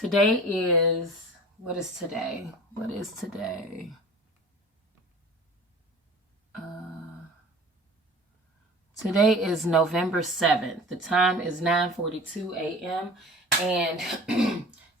Today is, what is today? Today is November 7th. The time is 9:42 a.m. And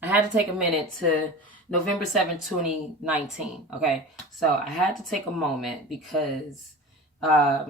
I had to take a minute to November 7th, 2019. Okay. So I had to take a moment because not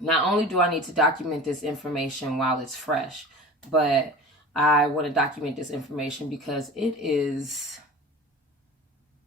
only do I need to document this information while it's fresh, but I want to document this information because it is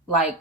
like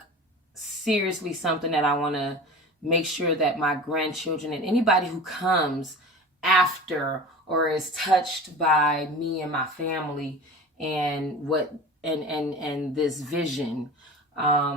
seriously something that I want to make sure that my grandchildren and anybody who comes after or is touched by me and my family and what and this vision, I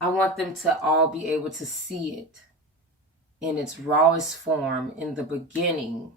want them to all be able to see it in its rawest form in the beginning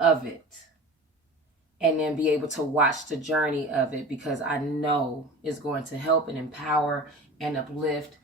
of it, and then be able to watch the journey of it, because I know it's going to help and empower and uplift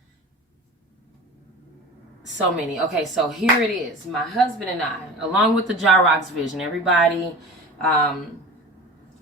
so many. Okay, so here it is. My husband and I, along with the JahRox vision, everybody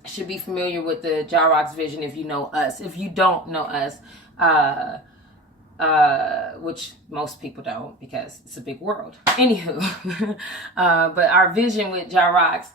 should be familiar with the JahRox vision if you know us. If you don't know us, which most people don't because it's a big world. Anywho, but our vision with JahRox,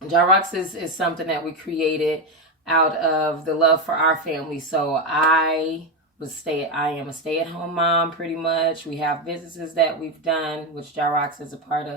JahRox is something that we created out of the love for our family. So I am a stay-at-home mom pretty much. We have businesses that we've done, which JahRox is a part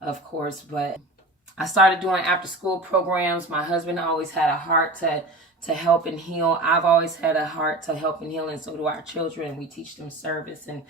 of course, but I started doing after-school programs. My husband always had a heart to help and heal. I've always had a heart to help and heal, and so do our children. We teach them service and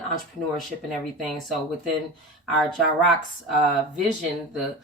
entrepreneurship and everything. So within our JahRox vision, the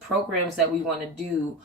programs that we want to do,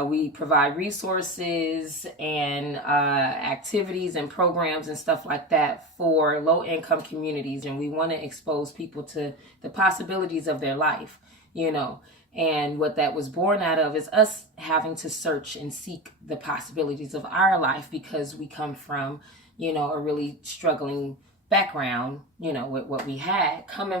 we provide resources and activities and programs and stuff like that for low-income communities, and we want to expose people to the possibilities of their life, you know. And what that was born out of is us having to search and seek the possibilities of our life, because we come from, you know, a really struggling background, you know, with what we had, coming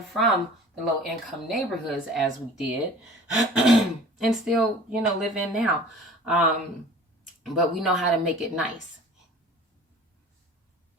from the low income neighborhoods as we did, and still, you know, live in now. But we know how to make it nice.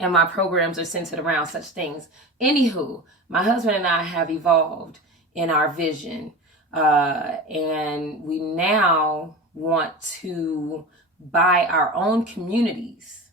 And my programs are centered around such things. Anywho, my husband and I have evolved in our vision. And we now want to buy our own communities,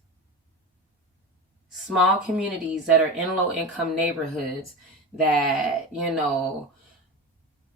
small communities that are in low income neighborhoods that, you know,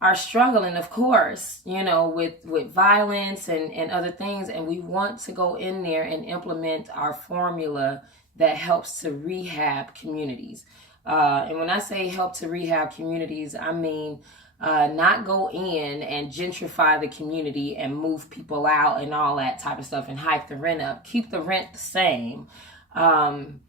are struggling, of course, you know, with violence and other things. And we want to go in there and implement our formula that helps to rehab communities. And when I say help to rehab communities, I mean not go in and gentrify the community and move people out and all that type of stuff and hike the rent up. Keep the rent the same, and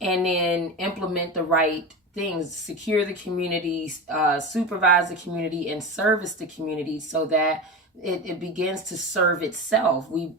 then implement the right things, secure the community, supervise the community, and service the community so that it begins to serve itself. We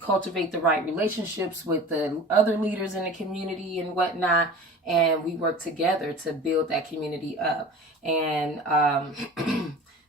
cultivate the right relationships with the other leaders in the community and whatnot, and we work together to build that community up. And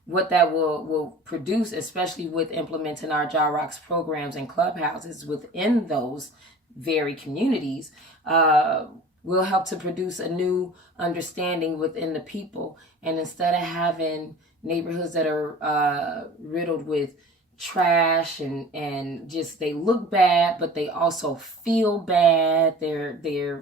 what that will produce, especially with implementing our JahRox programs and clubhouses within those very communities, will help to produce a new understanding within the people. And instead of having neighborhoods that are riddled with trash and just they look bad, but they also feel bad, they're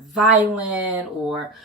violent, or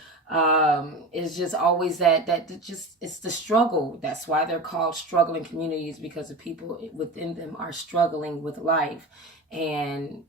it's just always that just, it's the struggle. That's why they're called struggling communities, because the people within them are struggling with life. And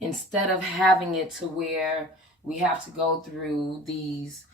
instead of having it to where we have to go through these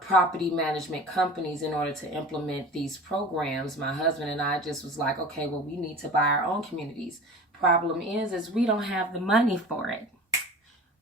property management companies in order to implement these programs, my husband and I just was like, okay, well, we need to buy our own communities. Problem is we don't have the money for it.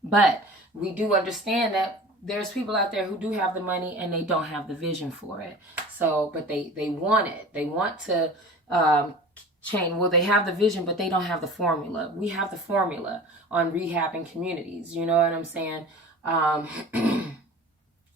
But we do understand that there's people out there who do have the money and they don't have the vision for it. So, but they want it. They want to change. Well, they have the vision, but they don't have the formula. We have the formula on rehabbing communities. You know what I'm saying?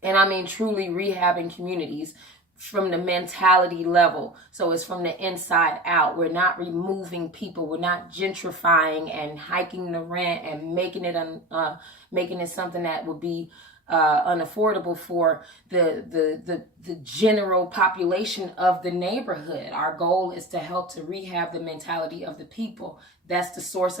And I mean truly rehabbing communities from the mentality level. So it's from the inside out. We're not removing people. We're not gentrifying and hiking the rent and making it something that would be unaffordable for the general population of the neighborhood. Our goal is to help to rehab the mentality of the people. That's the source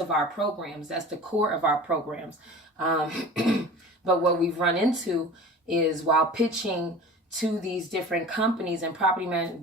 of our programs. That's the core of our programs. But what we've run into is, while pitching to these different companies and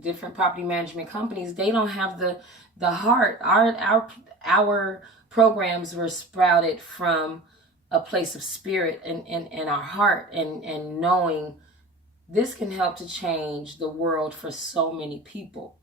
different property management companies, they don't have the heart. Our programs were sprouted from a place of spirit in our heart, and knowing this can help to change the world for so many people.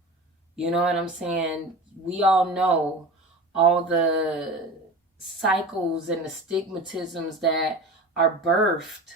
You know what I'm saying? We all know all the cycles and the stigmatisms that are birthed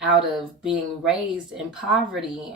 out of being raised in poverty,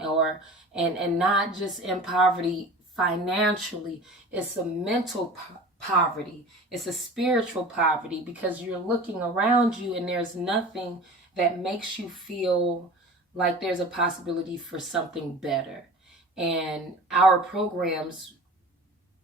and not just in poverty financially. It's a mental poverty. It's a spiritual poverty, because you're looking around you and there's nothing that makes you feel like there's a possibility for something better. And our programs,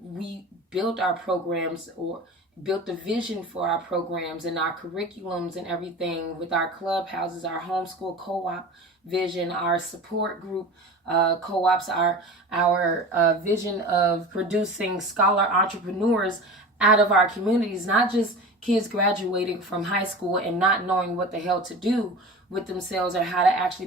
we built our programs, or built the vision for our programs and our curriculums and everything, with our clubhouses, our homeschool co-op vision, our support group co-ops, our vision of producing scholar entrepreneurs out of our communities, not just kids graduating from high school and not knowing what the hell to do with themselves, or how to actually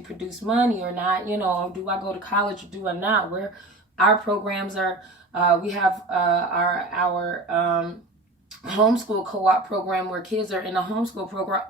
produce money or not. Do I go to college or do I not? Our programs are, we have our homeschool co-op program, where kids are in a homeschool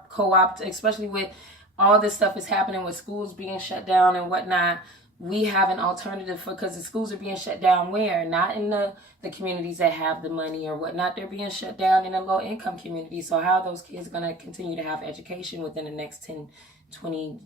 co-op, especially with all this stuff is happening with schools being shut down and whatnot. We have an alternative, because the schools are being shut down where? Not in the communities that have the money or whatnot. They're being shut down in a low income community. So how are those kids going to continue to have education within the next 10, 20,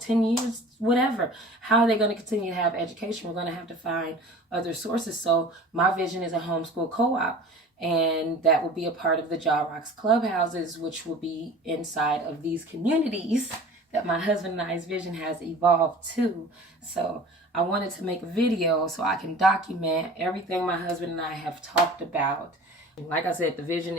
10 years, whatever? How are they going to continue to have education? We're going to have to find other sources. So my vision is a homeschool co-op. And that will be a part of the JahRox clubhouses, which will be inside of these communities that my husband and I's vision has evolved to. So I wanted to make a video so I can document everything my husband and I have talked about. Like I said, the vision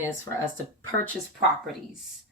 is for us to purchase properties,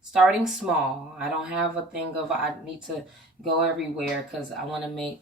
starting small. I don't have a thing of I need to go everywhere, because I want to make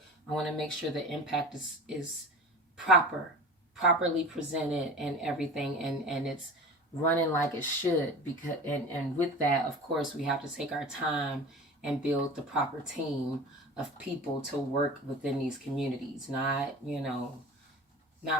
sure the impact is properly presented and everything, and it's running like it should. Because and with that, of course, we have to take our time and build the proper team of people to work within these communities. Not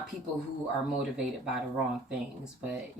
people who are motivated by the wrong things, but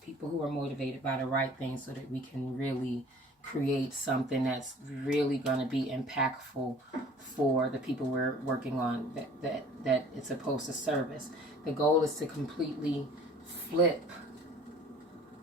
people who are motivated by the right things, so that we can really create something that's really going to be impactful for the people we're working on, that it's supposed to service. The goal is to completely flip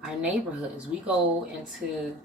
our neighborhoods. We go into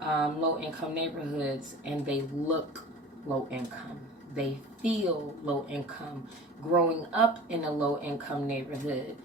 low-income neighborhoods, and they look low-income. They feel low-income. Growing up in a low-income neighborhood,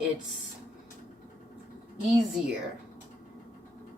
it's easier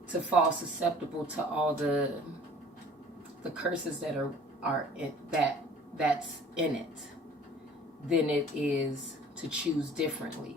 to fall susceptible to all the curses that are that's in it, than it is to choose differently.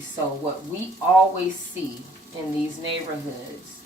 So what we always see in these neighborhoods,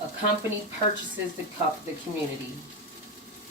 a company purchases the community,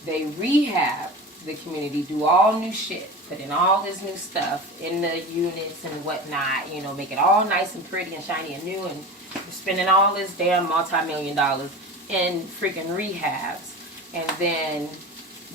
they rehab the community, do all new shit, put in all this new stuff in the units and whatnot, make it all nice and pretty and shiny and new, and spending all this damn multi-million dollars in freaking rehabs, and then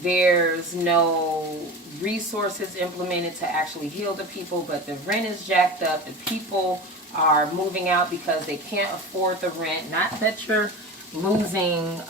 there's no resources implemented to actually heal the people, but the rent is jacked up. The people are moving out because they can't afford the rent. Not that you're losing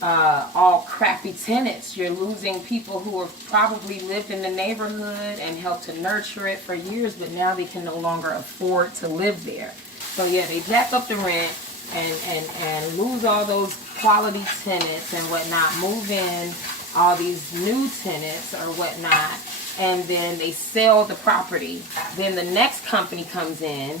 all crappy tenants. You're losing people who have probably lived in the neighborhood and helped to nurture it for years, but now they can no longer afford to live there. So yeah, they jack up the rent and lose all those quality tenants and whatnot, move in all these new tenants or whatnot, and then they sell the property. Then the next company comes in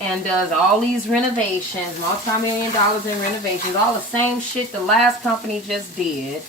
and does all these renovations, multi-million dollars in renovations, all the same shit the last company just did,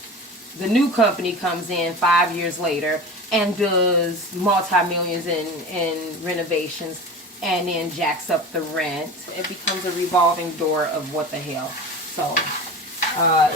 the new company comes in 5 years later and does multi-millions in renovations and then jacks up the rent. It becomes a revolving door of what the hell. So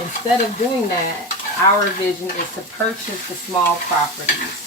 instead of doing that, our vision is to purchase the small properties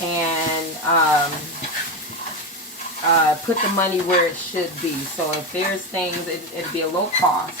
and put the money where it should be. So if there's things, it'd be a low cost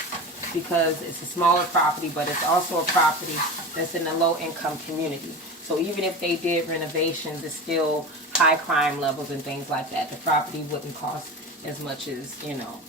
because it's a smaller property, but it's also a property that's in a low-income community. So even if they did renovations, it's still high crime levels and things like that. The property wouldn't cost as much as, you know,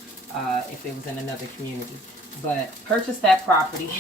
if it was in another community. But purchase that property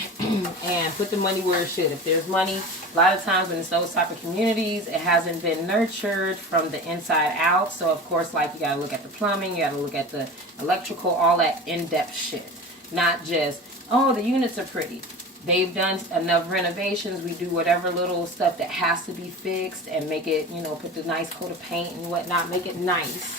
and put the money where it should. If there's money, a lot of times when it's those type of communities, it hasn't been nurtured from the inside out. So of course, like, you got to look at the plumbing, you got to look at the electrical, all that in-depth shit. Not just, oh, the units are pretty. They've done enough renovations. We do whatever little stuff that has to be fixed and make it, you know, put the nice coat of paint and whatnot, make it nice.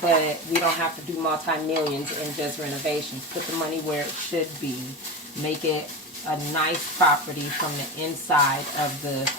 But we don't have to do multi-millions in just renovations. Put the money where it should be. Make it a nice property from the inside of the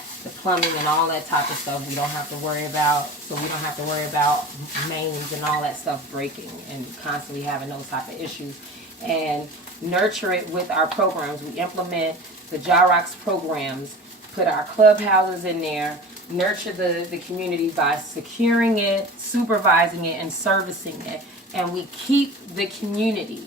plumbing and all that type of stuff. We don't have to worry about, so we don't have to worry about mains and all that stuff breaking and constantly having those type of issues. And nurture it with our programs. We implement the JahRox programs, put our clubhouses in there, nurture the community by securing it, supervising it, and servicing it. And we keep the community.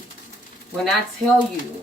When I tell you,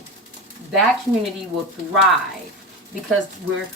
that community will thrive because we're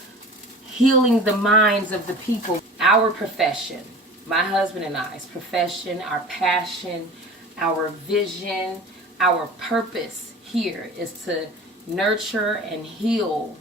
healing the minds of the people. Our profession, my husband and I's profession, our passion, our vision, our purpose here is to nurture and heal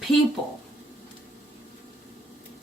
people,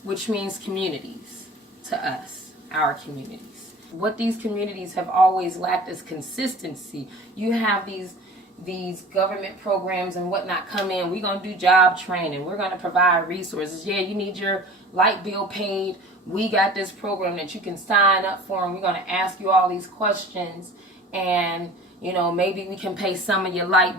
which means communities to us, our communities. What these communities have always lacked is consistency. You have these government programs and whatnot come in. We're going to do job training. We're going to provide resources. Yeah, you need your light bill paid. We got this program that you can sign up for, and we're going to ask you all these questions. And, you know, maybe we can pay some of your light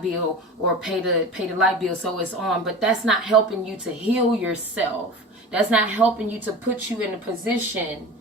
bill or pay the light bill so it's on. But that's not helping you to heal yourself. That's not helping you to put you in a position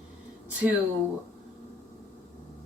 to,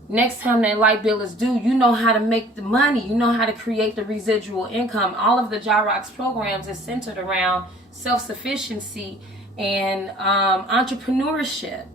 next time that light bill is due, you know how to make the money. You know how to create the residual income. All of the JahRox programs is centered around self-sufficiency and entrepreneurship.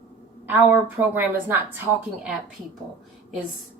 Our program is not talking at people. It's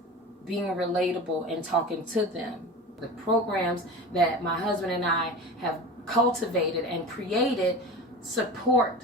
being relatable and talking to them. The programs that my husband and I have cultivated and created support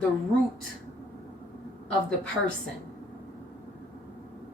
the root of the person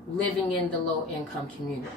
living in the low-income community.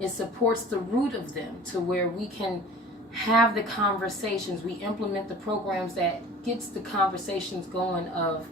It supports the root of them to where we can have the conversations. We implement the programs that gets the conversations going of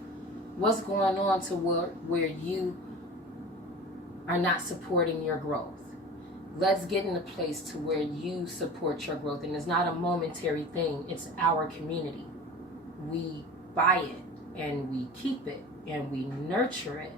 what's going on to where you are not supporting your growth. Let's get in a place to where you support your growth. And it's not a momentary thing. It's our community. We buy it and we keep it and we nurture it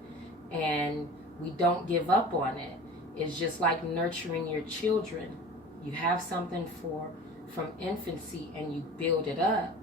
and we don't give up on it. It's just like nurturing your children. You have something from infancy and you build it up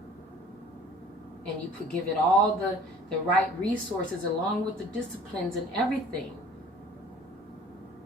and you give it all the right resources along with the disciplines and everything.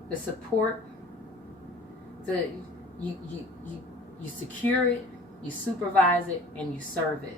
The support, you secure it, you supervise it, and you serve it.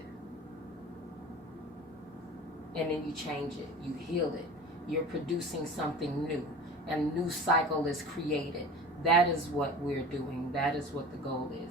And then you change it, you heal it. You're producing something new. A new cycle is created. That is what we're doing. That is what the goal is.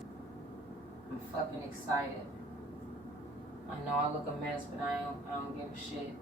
I'm fucking excited. I know I look a mess, but I don't give a shit.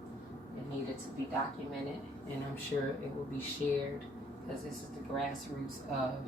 It needed to be documented, and I'm sure it will be shared. Because this is the grassroots of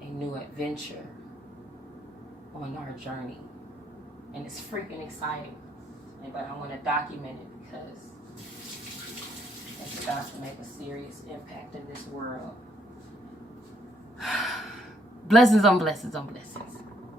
a new adventure on our journey. And it's freaking exciting. But I want to document it because it's about to make a serious impact in this world. Blessings on blessings on blessings.